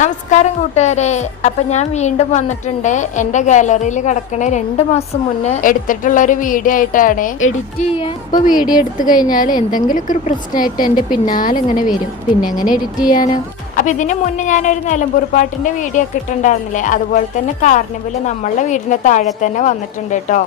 നമസ്കാരം കൂട്ടുകാരെ. അപ്പൊ ഞാൻ വീണ്ടും വന്നിട്ടുണ്ട്. എന്റെ ഗാലറിയിൽ കിടക്കണ 2 മാസം മുന്നേ എടുത്തിട്ടുള്ള ഒരു വീഡിയോ ആയിട്ടാണ്. എഡിറ്റ് ചെയ്യാൻ ഇപ്പൊ വീഡിയോ എടുത്തു കഴിഞ്ഞാൽ എന്തെങ്കിലുമൊക്കെ ഒരു പ്രശ്നമായിട്ട് എന്റെ പിന്നാലെ ഇങ്ങനെ വരും. പിന്നെ എങ്ങനെ എഡിറ്റ് ചെയ്യാനോ? അപ്പൊ ഇതിന് മുന്നേ ഞാനൊരു നിലമ്പൂർ പാട്ടിന്റെ വീഡിയോ ഒക്കെ ഇട്ടുണ്ടായിരുന്നില്ലേ, അതുപോലെ തന്നെ കാർണിവല് നമ്മളുടെ വീടിന്റെ താഴെ തന്നെ വന്നിട്ടുണ്ട് കേട്ടോ.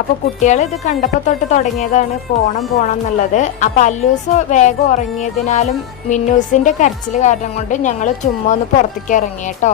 അപ്പോൾ കുട്ടികൾ ഇത് കണ്ടപ്പോൾ തൊട്ട് തുടങ്ങിയതാണ് പോണം എന്നുള്ളത്. അപ്പോൾ അല്ലൂസ് വേഗം ഉറങ്ങിയതിനാലും മിന്നൂസിൻ്റെ കരച്ചിൽ കാരണം കൊണ്ട് ഞങ്ങൾ ചുമ്മാ ഒന്ന് പുറത്തേക്ക് ഇറങ്ങി കേട്ടോ.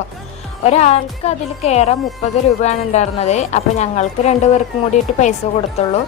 ഒരാൾക്ക് അതിൽ കയറാൻ 30 രൂപയാണ് ഉണ്ടായിരുന്നത്. അപ്പോൾ ഞങ്ങൾക്ക് 2 പേർക്കും കൂടിയിട്ട് പൈസ കൊടുത്തുള്ളൂ.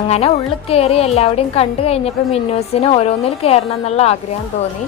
അങ്ങനെ ഉള്ളിൽ കയറി എല്ലാവരുടെയും കണ്ടു കഴിഞ്ഞപ്പോൾ മിന്നൂസിന് ഓരോന്നിൽ കയറണം എന്നുള്ള ആഗ്രഹം തോന്നി.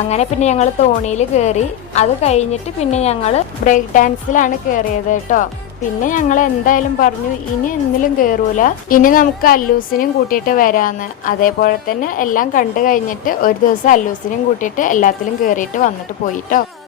അങ്ങനെ പിന്നെ ഞങ്ങൾ തോണിയിൽ കയറി. അത് കഴിഞ്ഞിട്ട് പിന്നെ ഞങ്ങൾ ബ്രേക്ക് ഡാൻസിലാണ് കയറിയത് കേട്ടോ. പിന്നെ ഞങ്ങൾ എന്തായാലും പറഞ്ഞു ഇനി എന്തിലും കയറൂല, ഇനി നമുക്ക് അല്ലൂസിനും കൂട്ടിയിട്ട് വരാമെന്ന്. അതേപോലെ തന്നെ എല്ലാം കണ്ടു കഴിഞ്ഞിട്ട് ഒരു ദിവസം അല്ലൂസിനും കൂട്ടിയിട്ട് എല്ലാത്തിലും കയറിയിട്ട് വന്നിട്ട് പോയിട്ടോ.